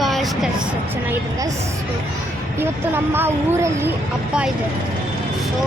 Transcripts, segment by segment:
Guys ಚೆನ್ನಾಗಿದೆ guys. ಇವತ್ತು ನಮ್ಮ ಊರಲ್ಲಿ ಹಬ್ಬ ಇದೆ. ಸೊ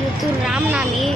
ಇವತ್ತು ರಾಮನವಮಿ,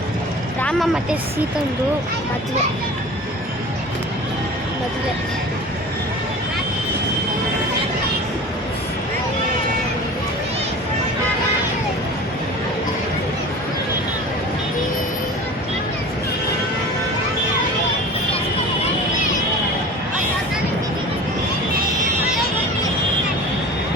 ರಾಮ ಮತ್ತು ಸೀತಂದು ಮದುವೆ.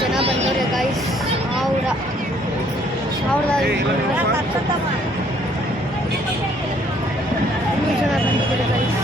ಜನ ಬಂದವ್ರೆ ಗಾಯ್ಸ್. ಸಾವಿರದ ಜನ ಬಂದಿದ್ದಾರೆ ಗಾಯ್ಸ್.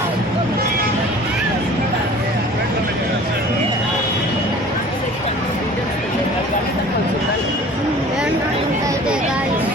ಮೇನ್ ರೋಡ್ ಅಂತ ಇದೆ ಗಾಯ್ಸ್.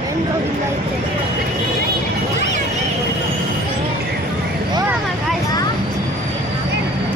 ಮೇನ್ ರೋಡ್ ಇಲ್ಲ ಐತೆ.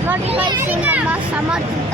ನೋಡಿ ಗಾಯ್ಸ್, ನಮ್ಮ Samarth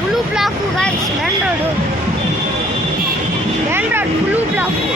blue block guys. Main road blue block.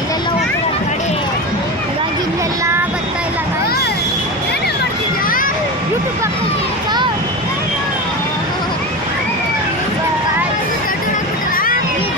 ಇಲ್ಲೆಲ್ಲ ಹೋಗ್ತಾರೆ ಗಾಡಿ. ಇವಾಗ ಇಲ್ಲೆಲ್ಲ ಬರ್ತಾ ಇಲ್ಲ ಗಾಯ್ಸ್. ಯೂಟ್ಯೂಬ್ ಹಾಕೋದು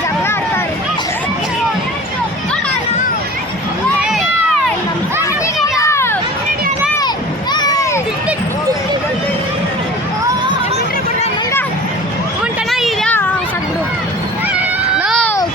ಜಗಳ ಆಡ್ತಾರೆ.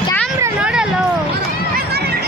ಕ್ಯಾಮ್ರಾ ನೋಡಲ್ಲ.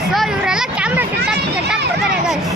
ಸೊ ಇವರೆಲ್ಲ ಕ್ಯಾಮ್ರಾ ಕೆಟ್ಟಾಕ್ಬಿಡ್ತಾರೆ ಗಾಯ್ಸ್.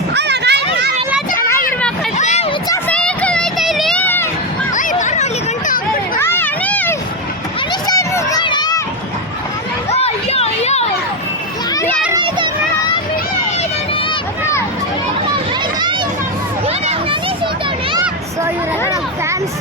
ಸೊ ಇವರೆಲ್ಲ ನಮ್ಮ ಫ್ಯಾನ್ಸ್.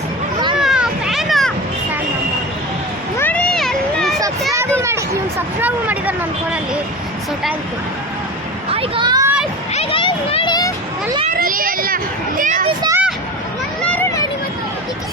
ಸಬ್ಸ್ಕ್ರೈಬ್ ಮಾಡಿದ್ದಾರೆ ನನ್ನ ಫೋನಲ್ಲಿ. So thank you.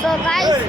So guys,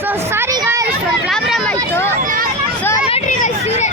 so sorry guys, ಒಂದು ಪ್ರಾಬ್ಲಮ್ ಆಯಿತು. ಸೊ ನೋಡ್ರಿ ಗಾಯ್ಸ್, ಇವರೇ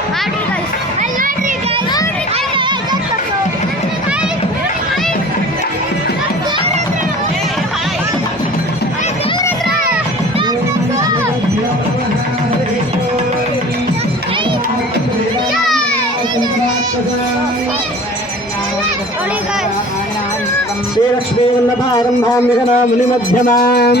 श्रीलक्ष्मी वल्लभारम्भां विघ्नामुनिमध्यमाम्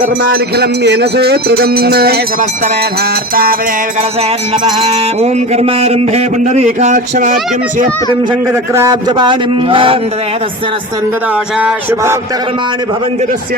कर्मानिखिलं येन सेतृगम् ॐ कर्मारम्भे पुण्डरीकाक्षवाद्यं श्रीयत्पतिं शङ्खचक्राब्जपाणिम् शुभोक्तकर्माणि भवन्ति तस्य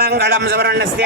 मङ्गलं सुवर्णस्य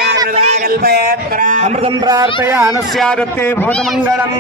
अमृतं प्रार्थयानस्यादत्ते भूतमङ्गलम्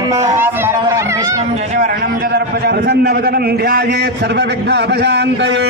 विष्णुं यशवर्णं चतुर्भुजं प्रसन्नवदनं ध्यायेत् सर्वविघ्नोपशान्तये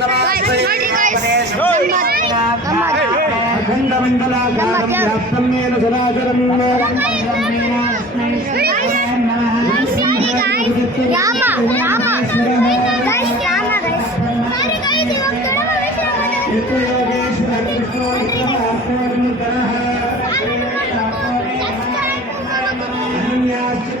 Yes.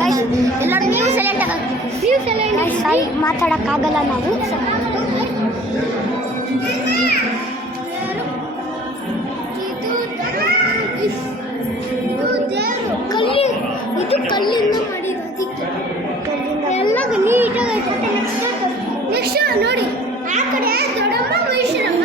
ಗೈಸ್ ಎಲ್ಲರೂ ನೀವು ಸೈಲೆಂಟ್ ಸಾರಿ ಮಾತಾಡೋಕ್ಕಾಗಲ್ಲ ನಾವು. ಇದು ಕಲ್ಲಿಂದ ಮಾಡಿರೋದು, ಎಲ್ಲ ನೀಟಾಗಿ. ನೆಕ್ಸ್ಟ್ ನೋಡಿ ಆ ಕಡೆ ದೊಡ್ಡಮ್ಮ ಮಹೇಶ್ವರಮ್ಮ,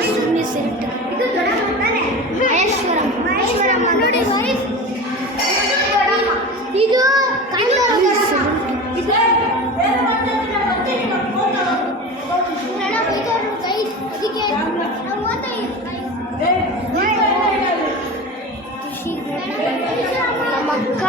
ಇದು ದೊಡ್ಡಮ್ಮ ತಾನೆ ಮಹೇಶ್ವರಮ್ಮ ನೋಡಿ ಗೈಸ್, ಇದು ನಮ್ಮಕ್ಕ,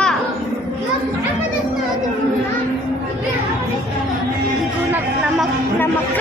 ನಮ್ಮಕ್ಕ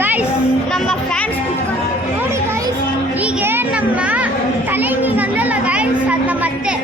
ಗೈಸ್, ನಮ್ಮ ಫ್ಯಾನ್ಸ್ ನೋಡಿ ಗೈಸ್. ಹೀಗೆ ನಮ್ಮ ತಲೆ ನೀನಲ್ಲ ಗೈಸ್, ಅದು ನಮ್ಮ ಅತ್ತೆ.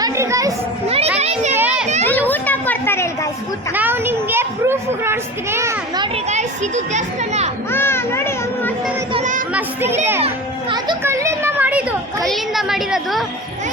ನೋಡ್ರಿ ಗೈಸ್, ಊಟ ಕೊಡ್ತಾರೆ ಗೈಸ್, ಊಟ. ನಾವು ನಿಮ್ಗೆ ಪ್ರೂಫ್ ಕಾಣಿಸ್ತೀನಿ ನೋಡ್ರಿ ಗೈಸ್. ಇದು ದೇವಸ್ಥಾನ ನೋಡಿ, ಮಸ್ತಿಗಿದೆ. ಅದು ಕಲ್ಲಿಂದ ಮಾಡಿರೋದು.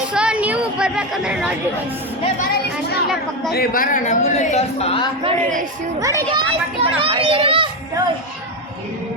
ಸೊ ನೀವು ಬರ್ಬೇಕಂದ್ರೆ ನೋಡ್ರಿ ಗೈಸ್.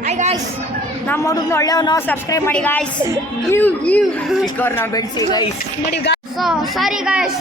ಹಾಯ್ ಗಾಯ್ಸ್, ನಮ್ಮ ಹುಡುಗನ ಒಳ್ಳೆಯವನು, ಸಬ್ಸ್ಕ್ರೈಬ್ ಮಾಡಿ ಗಾಯ್ಸ್. ನೋಡಿ ಸೊ ಸಾರಿ ಗಾಯ್ಸ್,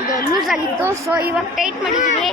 ಇದು ಲೂಸ್ ಆಗಿತ್ತು. ಸೊ ಇವಾಗ ಟೈಟ್ ಮಾಡಿದ್ದೀನಿ.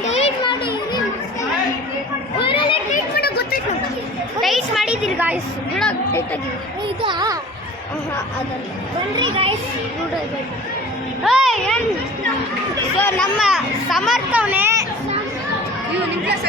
ಟೈಟ್ ಮಾಡಿದ್ದೀರಿ ಗಾಯ್ಸ್, ಟೈಟ್ ಆಗಿದೆ. ಇದಾ ಅದನ್ನು ಬನ್ರಿ ಗಾಯ್ಸ್. ಸೊ ನಮ್ಮ ಸಮರ್ಥವನೇ ನಮ್ಮ ಕ್ಲಾಸ್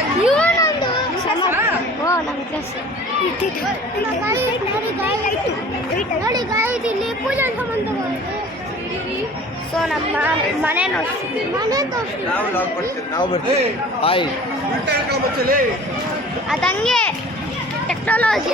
ನೋಡಿ ಗಾಯ್ಸ್, ಇಲ್ಲಿ ಪೂಜಾ ಸಂಬಂಧ. ಸೊ ನಮ್ಮ ಮನೆ ನೋಡಿ, ಅದಂಗೆ ಟೆಕ್ನಾಲಜಿ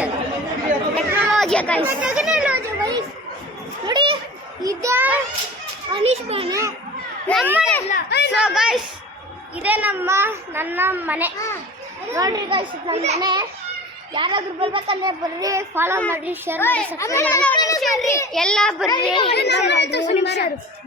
ಗೈಸ್. ನೋಡಿ ಇದೆ ಅನೀಶ್ ಮನೆ. ಸೊ ಗೈಸ್, ಇದೇ ನನ್ನ ಮನೆ ನೋಡ್ರಿ ಗೈಸ್. ನನ್ನ ಮನೆ ಯಾರಾದ್ರೂ ಬರ್ಬೇಕಂದ್ರೆ ಬರ್ರಿ, ಫಾಲೋ ಮಾಡ್ರಿ, ಶೇರ್ ಮಾಡಿ, ಎಲ್ಲ ಬರ್ರಿ.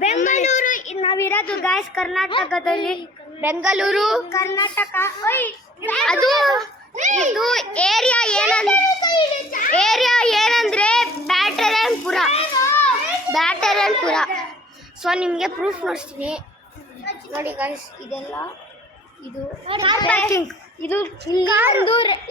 ಬೆಂಗಳೂರು ನಾವಿರೋದು ಗಾಯ್ಸ್ ಕರ್ನಾಟಕದಲ್ಲಿ, ಬೆಂಗಳೂರು ಕರ್ನಾಟಕ. ಅದು ಇದು ಏರಿಯಾ ಏನಂದ್ರೆ ಬ್ಯಾಟರನ್ಪುರ. ಸೊ ನಿಮಗೆ ಪ್ರೂಫ್ ನೋಡ್ತೀನಿ ನೋಡಿ ಗಾಯ್ಸ್. ಇದೆಲ್ಲ ಇದು ಇದು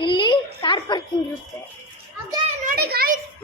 ಇಲ್ಲಿ ಕಾರ್ ಪಾರ್ಕಿಂಗ್ ಇರುತ್ತೆ.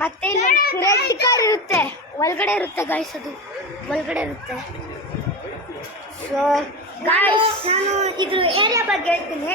ಮತ್ತೆ ರೆಡ್ ಕಾರ್ ಇರುತ್ತೆ, ಒಳಗಡೆ ಇರುತ್ತೆ ಗಾಯ್ಸ್, ಅದು ಒಳಗಡೆ ಇರುತ್ತೆ. ಸೊ ಗಾಯ್ಸ್, ನಾನು ಇದ್ರ ಏರಿಯಾ ಬಗ್ಗೆ ಹೇಳ್ತೀನಿ.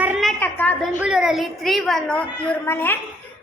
ಕರ್ನಾಟಕ, ಬೆಂಗಳೂರಲ್ಲಿ 3-1 ಇವ್ರ ಮನೆ.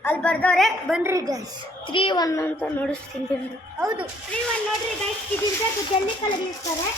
ಅಲ್ಲಿ ಬರ್ದವ್ರೆ, ಬನ್ರಿ ಗೈಸ್. 3-1 ಅಂತ ನೋಡಿಸ್ತೀನಿ ಬಂದು. ಹೌದು 3-1 ನೋಡ್ರಿ ಗೈಸ್. ಇದಿರ್ಬೇಕು, ಜಲ್ಲಿ ಕಲರ್ ಇರ್ತಾರೆ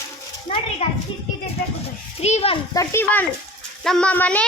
ನೋಡ್ರಿ ಗೈಸ್, ಇದಿರ್ಬೇಕು ಗೈಸ್. 3-1 31 ನಮ್ಮ ಮನೆ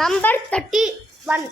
ನಂಬರ್ 31.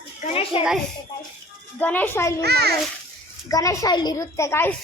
ಗಣೇಶ ಇಲ್ಲಿರುತ್ತೆ ಗಾಯ್ಸ್.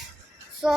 ಸೊ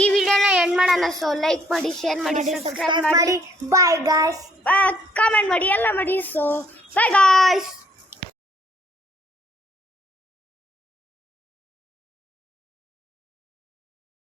ಈ ವಿಡಿಯೋನ ಎಂಡ್ ಮಾಡೋಣ. ಸೊ ಲೈಕ್ ಮಾಡಿ, ಶೇರ್ ಮಾಡಿ, ಸಬ್ಸ್ಕ್ರೈಬ್ ಮಾಡಿ. ಬಾಯ್ ಗಾಯ್ಸ್, ಕಾಮೆಂಟ್ ಮಾಡಿ, ಎಲ್ಲ ಮಾಡಿ. So bye guys.